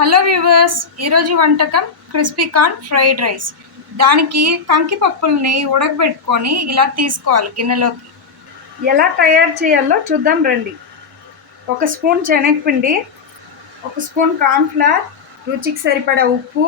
Hello viewers, ఈరోజు వంటకం crispy corn fried rice. దానికి కంకిపప్పుల్ని ఉడకబెట్టుకొని ఇలా తీసుకోవాలి గిన్నెలోకి. ఎలా తయారు చేయాలో చూద్దాం రండి. 1 స్పూన్ శనగపిండి, 1 స్పూన్ కార్న్ఫ్లవర్, రుచికి సరిపడా ఉప్పు,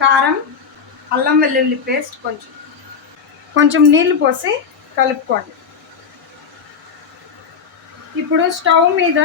కారం, అల్లం వెల్లుల్లి పేస్ట్, కొంచెం నీళ్లు పోసి కలుపుకోండి. ఇప్పుడు స్టవ్ మీద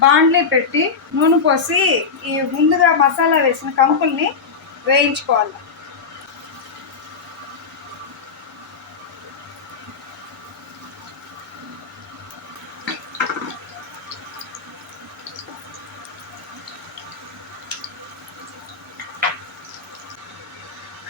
బాండ్లీ పెట్టి నూనె పోసి ఈ ముందుగా మసాలా వేసిన కంకుల్ని వేయించుకోవాలి.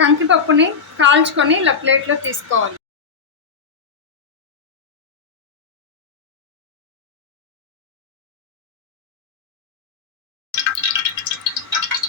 కంకిపప్పుని కాల్చుకొని ఇలా ప్లేట్లో తీసుకోవాలి.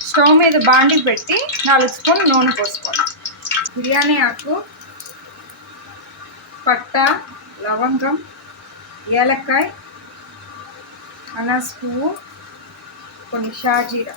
స్టవ్ మీద బాండి పెట్టి 4 స్పూన్ నూనె పోసుకోవాలి. బిర్యానీ ఆకు, పట్ట, లవంగం, ఏలక్కాయ, అనాస పువ్వు, కొన్ని షాజీరా.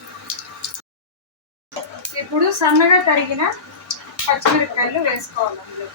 ఇప్పుడు సన్నగా తరిగిన పచ్చిమిరపకాయలు వేసుకోవాలి. అందులో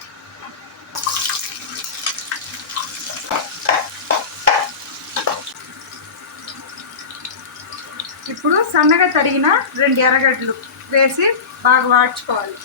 ఇప్పుడు సన్నగా తరిగిన 2 ఎర్రగడ్డలు వేసి బాగా వాడ్చుకోవాలి.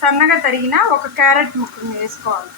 సన్నగా తరిగిన 1 క్యారెట్ ముక్కను వేసుకోవాలి.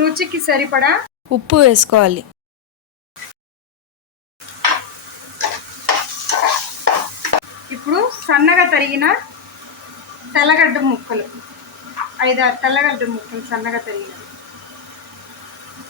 రుచికి సరిపడా ఉప్పు వేసుకోవాలి. ఇప్పుడు సన్నగా తరిగిన తెల్లగడ్డ ముక్కలు, 5-6 తెల్లగడ్డ ముక్కలు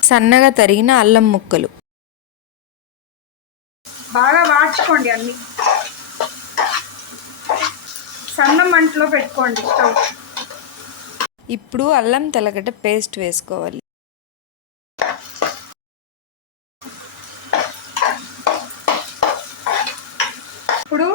సన్నగా తరిగిన అల్లం ముక్కలు. బాగా వాడ్చుకోండి. అన్ని సన్న మంటలో పెట్టుకోండి స్టవ్. ఇప్పుడు అల్లం తెల్లగడ్డ పేస్ట్ వేసుకోవాలి. ఇప్పుడు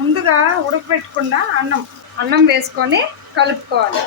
ముందుగా ఉడకబెట్టుకున్న అన్నం వేసుకొని కలుపుకోవాలి.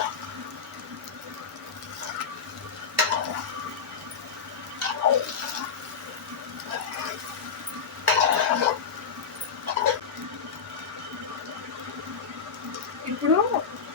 ఇప్పుడు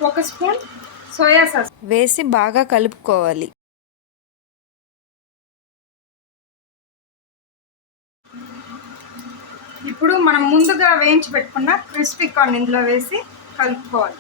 1 స్పూన్ సోయా సాస్ వేసి బాగా కలుపుకోవాలి. ఇప్పుడు మనం ముందుగా వేయించి పెట్టుకున్న క్రిస్పీ కార్న్ ఇందులో వేసి కలుపుకోవాలి.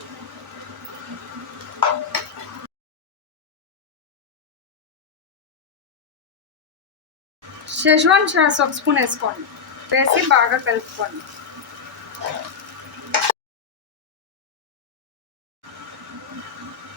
షెజ్వాన్ సాస్ 1 స్పూన్ వేసుకోండి. వేసి బాగా కలుపుకోండి.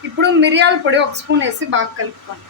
ఇప్పుడు మిరియాల పొడి 1 స్పూన్ వేసి బాగా కలుపుకోండి.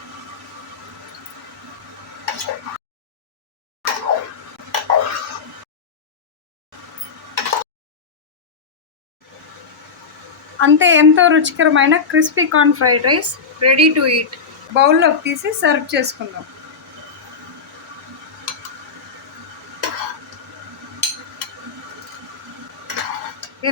అంతే, ఎంతో రుచికరమైన crispy corn fried rice ready to eat. బౌల్లోకి తీసి సర్వ్ చేసుకుందాం.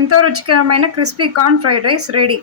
ఎంతో రుచికరమైన crispy corn fried rice ready.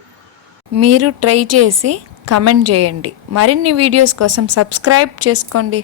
మీరు ట్రై చేసి కమెంట్ చేయండి. మరిన్ని వీడియోస్ కోసం సబ్స్క్రైబ్ చేసుకోండి.